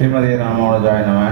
ஸ்ரீமதி ராமானுஜாய நம.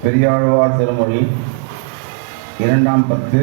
பெரியாழ்வார் திருமொழி 2ஆம் பத்து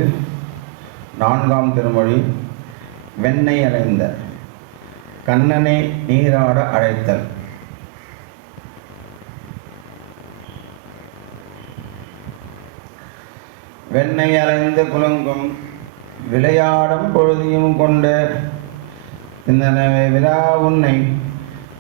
4ஆம் திருமொழி. வெண்ணை அலைந்த கண்ணனை நீராட அழைத்தல். வெண்ணை அலைந்து குலுங்கும் விளையாடும் பொழுதியும் கொண்டு தின்னனவே விழா உன்னை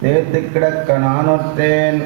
தேர்த்து கிடக்க நானொற்றேன்.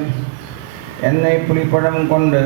என்னை புலிப்பழம் கொண்டு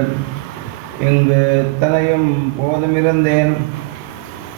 இங்கு தனையும் போதுமிருந்தேன்.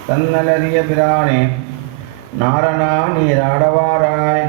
தன்னலறிய பிரானே நாரணா நீராடவாராய்.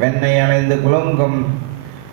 வெண்ணை அலைந்து குலுங்கும்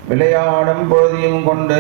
விளையாடும் பொழுதியும் கொண்டு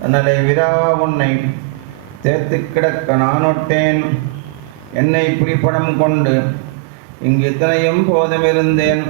தன்னலை விரா உன்னை தேர்த்து கிடக்க நானொட்டேன். என்னை புலிப்பழம் கொண்டு இங்கு இத்தனையும் போதுமிருந்தேன்.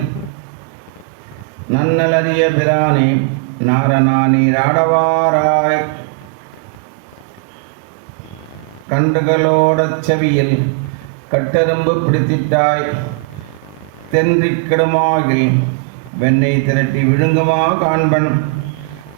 நன்னலறிய பிரானே நாரணா நீராடவாராய். கண்டுகளோடச் செவியில் கட்டெரும்பு பிடித்திட்டாய். தென்றிக்கிடுமாகில் வெண்ணை திரட்டி விழுங்குமா காண்பன்.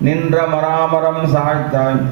நின்ற மராமரம் சாய்த்தாய்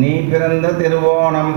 நீ பிறந்த திருவோணம்.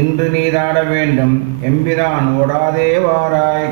இன்று நீராட வேண்டும் எம்பிரான் ஓடாதே வாராய்.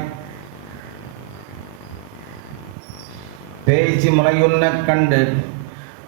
பேச்சு முளையுண்ணக் கண்டு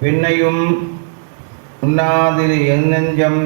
பின்னையும் உண்ணாதிரு என் நெஞ்சம்.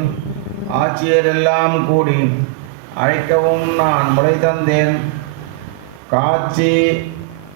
ஆட்சியரெல்லாம் கூடி அழைக்கவும் நான் முளை தந்தேன்.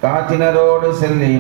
காச்சினரோடு செல்லி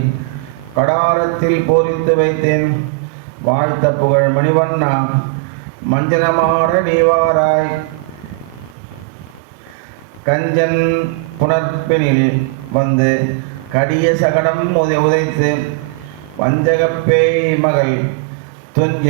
கடாரத்தில் போரித்து வைத்தேன். வாழ்த்த புகழ் மணிவண்ணா மஞ்சனமாட நீவாராய். கஞ்சன் புனர்பெனில் வந்து கடிய சகடம் உதைத்து வஞ்சகப்பேய் மகள் துஞ்ச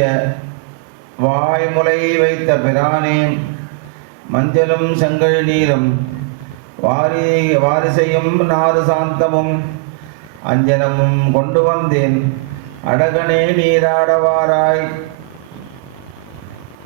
வாய்முலை வைத்த பிரானே. மஞ்சளும் செங்கல் நீரும் வாரிசையும் நாறு சாந்தமும் அஞ்சனமும் கொண்டு வந்தேன். அடகனே நீராடவாராய்.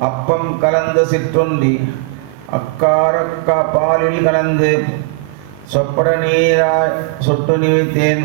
அப்பம் கலந்த சிற்றுண்டி அக்காரக்கா பாலில் கலந்து சொப்பட நீராய் சொட்டு வைத்தேன்.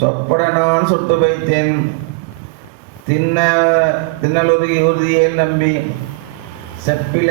சொப்பட நான் சொட்டு வைத்தேன். உறுதியில் நம்பி செப்பில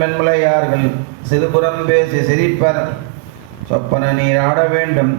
மென்முலையார்கள் சிறுபுறம் பேசி சிரிப்பர். சொப்பன நீராட வேண்டும்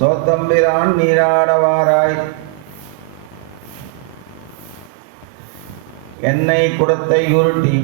சோத்தம்பிரான் நீராடவாராய். எண்ணெய் குடத்தை உருட்டி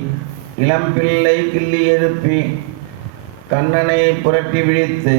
இளம்பிள்ளை கிள்ளி எழுப்பி கண்ணனை புரட்டி விழித்து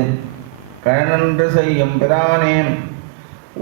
கழனன்று செய்யும் பிரானே.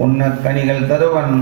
உண்ணக் கனிகள் தருவன்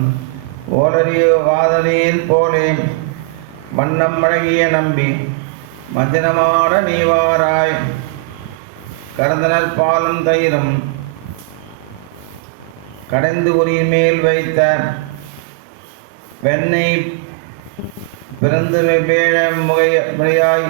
ஓலறிய வாதனீர் போலே. வண்ணம் அழகிய நம்பி மஞ்சனமாட நீவாராய். கரந்தனல் பாலும் தயிரும் கடைந்து உரியின் மேல் வைத்த வெண்ணெய் பிறந்து வேழ முறையாய்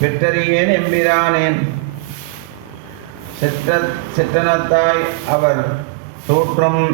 பெற்றறியேன் எம்பிரானேன். சிற்றனத்தாய் அவர் தோற்றம்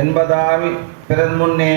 என்பதால் பிறர் முன்னே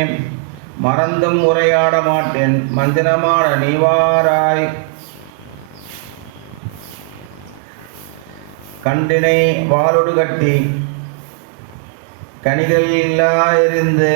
மறந்தும் உரையாட மாட்டேன். மஞ்சனமான நீவாராய். கண்டினை வாளொடு கட்டி கனிகள் இல்லா எறிந்து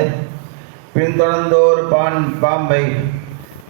பின்தொடர்ந்தோர் பாம்பை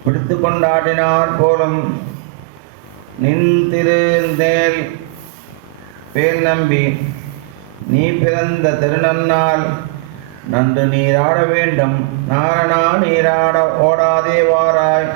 பிடித்து கொண்டாடினார் போலும். நின் திருந்தேல் பேர் நம்பி நீ பிறந்த திருநன்னால் நன்று நீராட வேண்டும் நாரணா நீராட ஓடாதே வாராய்.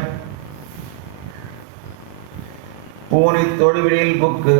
பூனித் தொடுவிடில் புக்கு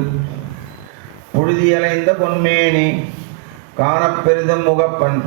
புழுதியலைந்த பொன்மேனி காணப்பெரிதும் முகப்பன்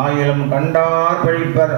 ஆயிலும் கண்டார் பழிப்பர்.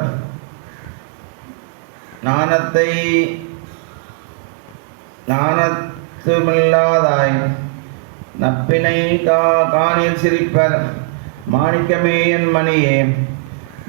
நாணத்துமில்லாதாய் நப்பினை காணில் சிரிப்பர். மாணிக்கமே என் மணியே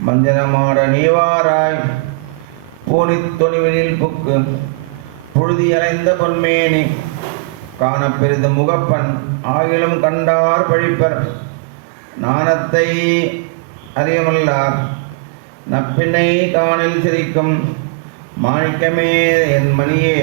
மஞ்சனமாட நீவாராய். பூனித் தொனிவினில் புக்கு புழுதியலைந்த பொன்மேனி காணப்பெரிதும் முகப்பன் ஆயிலும் கண்டார் பழிப்பர். நாணத்தை அறியமல்லார் நப்பினை காணில் சிரிக்கும். மாணிக்கமே என் மணியே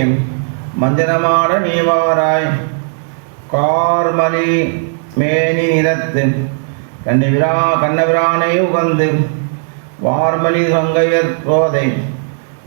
மஞ்சனமாட நீவாராய். கார்மலி மேனி நிறத்து கண்ணபிரானை உகந்து வார்மலி சங்கையர் கோதை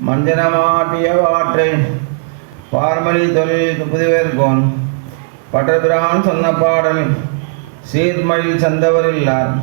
மஞ்சனமாட்டிய வாற்றை பார்மலி தொழில் புதுவேற்கோன் பட்டபிரான் சொன்ன பாடல் சீர்மழில் சந்தவரில்லார்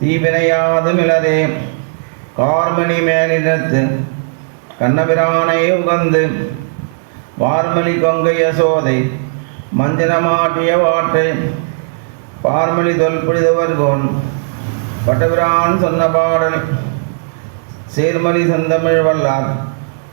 தீவினையாது மிளரே கார்மணி மேலினத்து கண்ணபிரானை உகந்து வார்மலி கொங்கை யசோதை மஞ்சனமாட்டிய வாற்றை பார்மலி தொல்புரிதவர்கோன் பட்டபிரான் சொன்ன பாடல் சீர்மலி சந்தமிழ் வல்லார்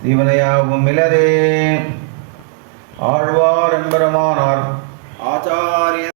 தீவினையாகும் மிளரே. ஆழ்வார் எம்பெருமானார் ஆச்சாரிய